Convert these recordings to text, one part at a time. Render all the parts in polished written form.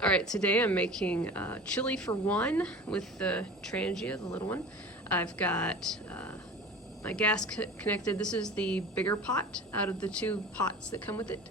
Alright, today I'm making chili for one with the Trangia, the little one. I've got my gas connected. This is the bigger pot out of the two pots that come with it.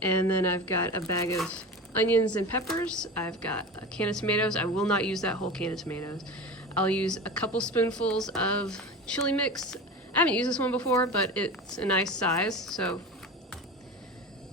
And then I've got a bag of onions and peppers. I've got a can of tomatoes. I will not use that whole can of tomatoes. I'll use a couple spoonfuls of chili mix. I haven't used this one before, but it's a nice size, so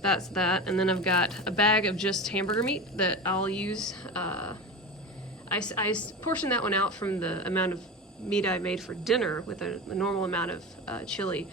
that's that. And then I've got a bag of just hamburger meat that I'll use. I portioned that one out from the amount of meat I made for dinner with a normal amount of chili.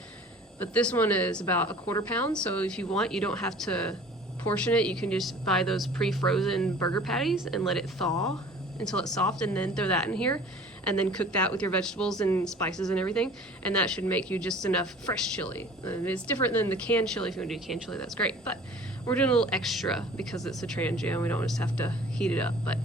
But this one is about 1/4 pound, so if you want, you don't have to portion it. You can just buy those pre-frozen burger patties and let it thaw until it's soft, and then throw that in here, and then cook that with your vegetables and spices and everything, and that should make you just enough fresh chili. And it's different than the canned chili. If you want to do canned chili, that's great, but we're doing a little extra because it's a Trangia and we don't just have to heat it up. But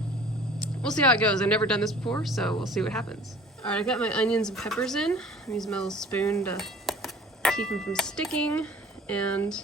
we'll see how it goes. I've never done this before, so we'll see what happens. All right, I got my onions and peppers in. I'm using my little spoon to keep them from sticking. And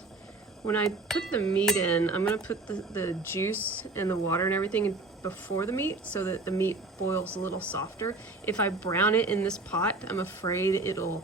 when I put the meat in, I'm gonna put the juice and the water and everything in before the meat so that the meat boils a little softer. If I brown it in this pot, I'm afraid it'll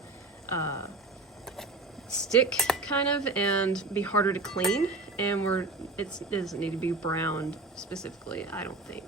stick kind of and be harder to clean, and it doesn't need to be browned specifically, I don't think.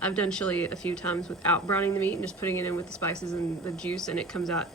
I've done chili a few times without browning the meat and just putting it in with the spices and the juice, and it comes out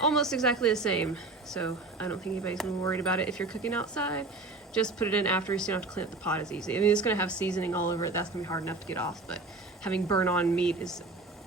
almost exactly the same. So I don't think anybody's gonna be worried about it if you're cooking outside. Just put it in after, so you don't have to clean up the pot as easy. I mean, it's gonna have seasoning all over it. That's gonna be hard enough to get off, but having burn on meat is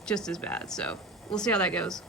just as bad. So we'll see how that goes.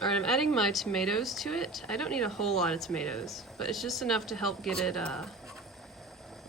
All right, I'm adding my tomatoes to it. I don't need a whole lot of tomatoes, but it's just enough to help get it a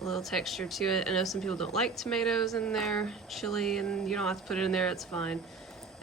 little texture to it. I know some people don't like tomatoes in their chili, and you don't have to put it in there, it's fine.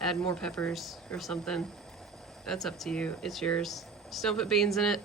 Add more peppers or something. That's up to you, it's yours. Just don't put beans in it.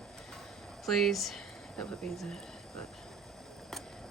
Please, don't put beans in it, but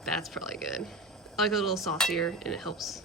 that's probably good. I like it a little saucier, and it helps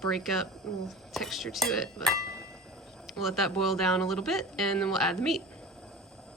break up a little texture to it, but we'll let that boil down a little bit, and then we'll add the meat.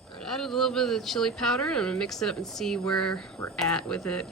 All right, I added a little bit of the chili powder, and I'm gonna mix it up and see where we're at with it.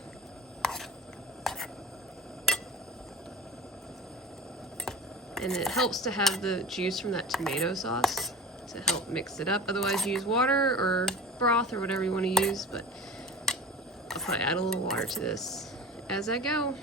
And it helps to have the juice from that tomato sauce to help mix it up. Otherwise, use water or broth or whatever you want to use, but I'll probably add a little water to this as I go.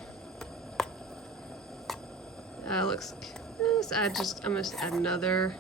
Looks good. I'm gonna add another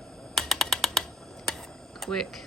quick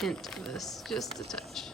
hint of this, just a touch.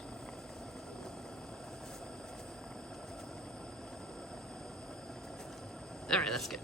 All right, that's good.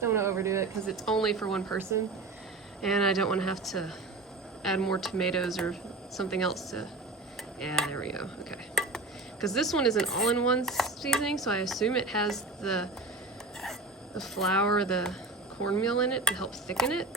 Don't want to overdo it because it's only for one person, and I don't want to have to add more tomatoes or something else to, yeah, there we go, okay. Because this one is an all-in-one seasoning, so I assume it has the flour, the cornmeal in it to help thicken it.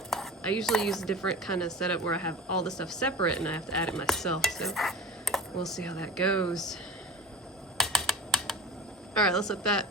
I usually use a different kind of setup where I have all the stuff separate and I have to add it myself, so we'll see how that goes. All right, let's let that,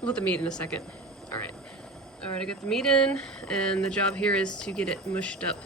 we'll put the meat in a second. All right, I got the meat in, and the job here is to get it mushed up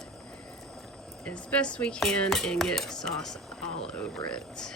as best we can and get sauce all over it.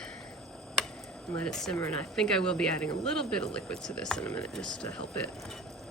And let it simmer, and I think I will be adding a little bit of liquid to this in a minute just to help it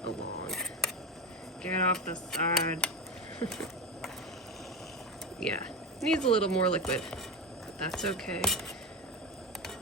along. Get off the side. Yeah, needs a little more liquid, but that's okay.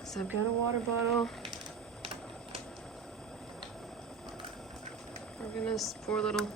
So I've got a water bottle. We're gonna pour a little,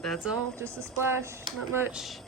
that's all, just a splash, not much.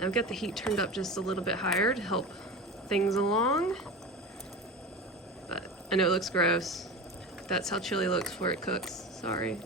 I've got the heat turned up just a little bit higher to help things along, but I know it looks gross. That's how chili looks before it cooks, sorry.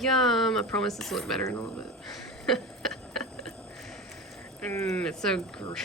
Yum, I promise this will look better in a little bit. It's so gross.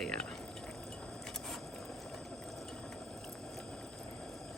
Yeah.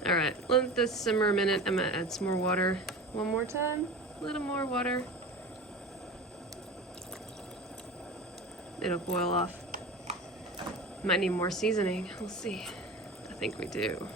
All right, let this simmer a minute. I'm gonna add some more water. One more time, a little more water. It'll boil off. Might need more seasoning, we'll see. I think we do.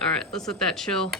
All right, let's let that chill.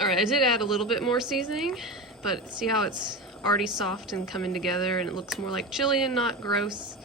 Alright, I did add a little bit more seasoning, but see how it's already soft and coming together and it looks more like chili and not gross.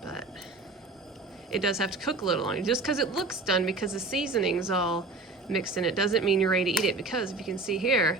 But it does have to cook a little longer. Just because it looks done, because the seasoning's all mixed in, it doesn't mean you're ready to eat it, because if you can see here,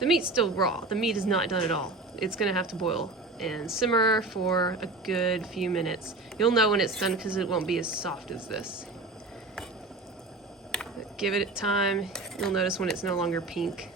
the meat's still raw. The meat is not done at all. It's gonna have to boil and simmer for a good few minutes. You'll know when it's done because it won't be as soft as this. But give it time. You'll notice when it's no longer pink.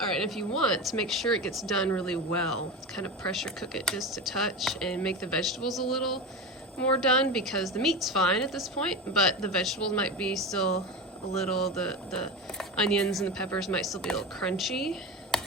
Alright, if you want to make sure it gets done really well, kind of pressure cook it just a touch and make the vegetables a little more done, because the meat's fine at this point, but the vegetables might be still a little, the onions and the peppers might still be a little crunchy.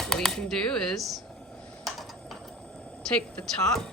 What you can do is take the top,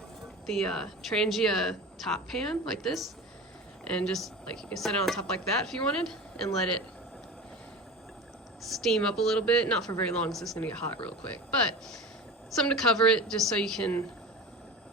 the Trangia top pan like this, and just like you can set it on top like that if you wanted, and let it steam up a little bit, not for very long because it's gonna get hot real quick, but something to cover it just so you can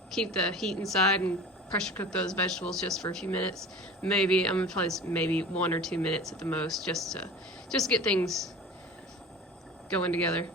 keep the heat inside and pressure cook those vegetables just for a few minutes. Maybe I'm gonna probably maybe 1 or 2 minutes at the most, just to get things going together.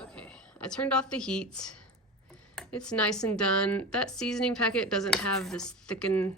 Okay, I turned off the heat. It's nice and done. That seasoning packet doesn't have this thickening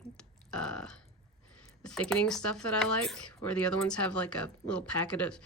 stuff that I like, where the other ones have like a little packet of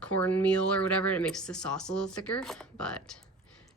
cornmeal or whatever, and it makes the sauce a little thicker, but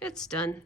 it's done.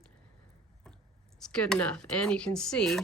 It's good enough. And you can see,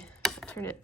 turn it,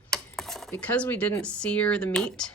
because we didn't sear the meat,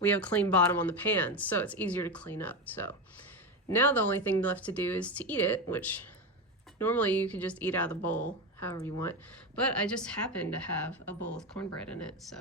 we have a clean bottom on the pan, so it's easier to clean up. So now the only thing left to do is to eat it, which normally you could just eat out of the bowl however you want, but I just happen to have a bowl with cornbread in it, so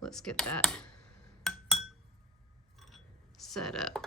let's get that set up.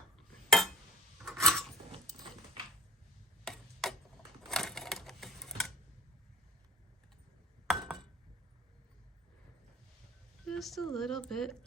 Just a little bit.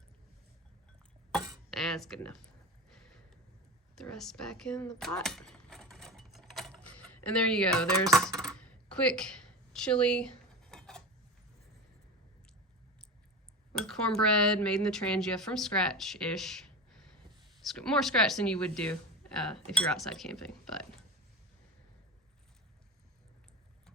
That's good enough. The rest back in the pot. And there you go. There's quick chili with cornbread made in the Trangia from scratch-ish. More scratch than you would do if you're outside camping, but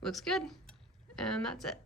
looks good. And that's it.